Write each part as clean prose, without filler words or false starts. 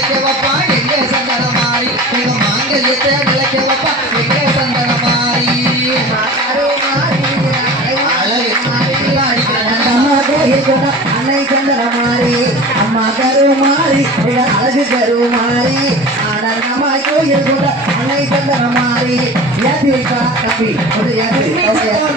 நிலைக்க வைப்பா எங்க சந்தன மாறி எங்க மாங்கல்யத்தை நிலைக்க வைப்பா எங்க சந்தன மாறி அன்னை சந்தன மாறி அம்மா கருமாறி அழகு கருமாறி ஆனந்தமாய் கோயில் கூட அன்னை சந்தன மாறி ஏத்திருக்கா தம்பி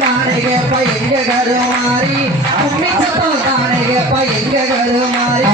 தானே கேப்பா எங்க கருமாறி அம்மி சத்தம் தானே கேப்பா எங்க கருமாறி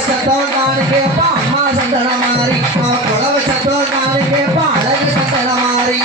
சத்தம் தானே கேப்பா அம்மா சந்தன மாறி குலவ சத்தம் தானே கேப்பா அழகு சந்தன மாறி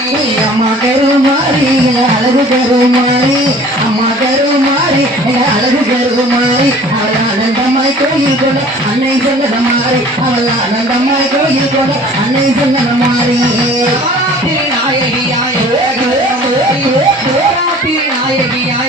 அம்மா கருமாறி அழகு கருமாறி அம்மா கருமாறி அழகு கருமாறி அவள் ஆனந்தமாய் கோயில் கூட அன்னை சந்தன மாறி அவள் ஆனந்தமாய் கோயில் கூட அன்னை சந்தன மாறி நாயகியா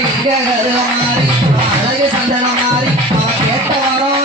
எங்க கருமாறி அழகு சந்தன மாறி கேட்ட வரோம்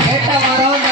கேட்ட வரோம்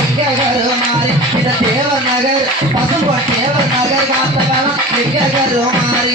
எங்க கருமாறி இந்த தேவர் நகர் பசும்பொன் தேவர் நகர் காத்த காலம் எங்க கருமாறி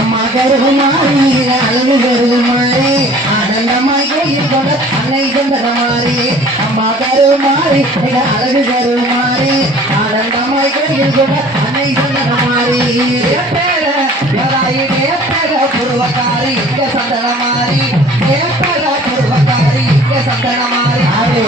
அம்மா கருமாறி அழகு கருமாறி ஆனந்தமாய் கோயில் கூட அன்னை சந்தன மாறி அம்மா கருமாறி அழகு கருமாறி ஆனந்தமாய் கோயில் கூட அன்னை சந்தன மாறி புருவக்காரி இங்க சந்தன மாறி புருவக்காரி இங்க சந்தன மாறி அழகு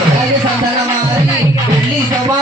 சந்தன மாறி வெள்ளி சபா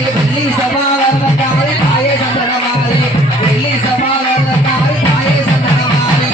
வெள்ளி சபா வரக்காரி தாயே சந்தன மாறி வெள்ளி சபா வரக்காரி தாயே சந்தன மாறி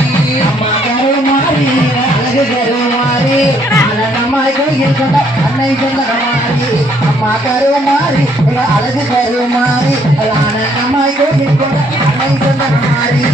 அம்மா கருமாறி அழகு கருமாறி ஆனந்தமாய் கோயில் கூட அன்னை சந்தன மாறி அம்மா கருமாறி அழகு கருமாறி ஆனந்தமாய் கோயில் கூட அன்னை சந்தன மாறி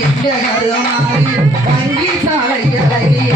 இங்க கருமாறி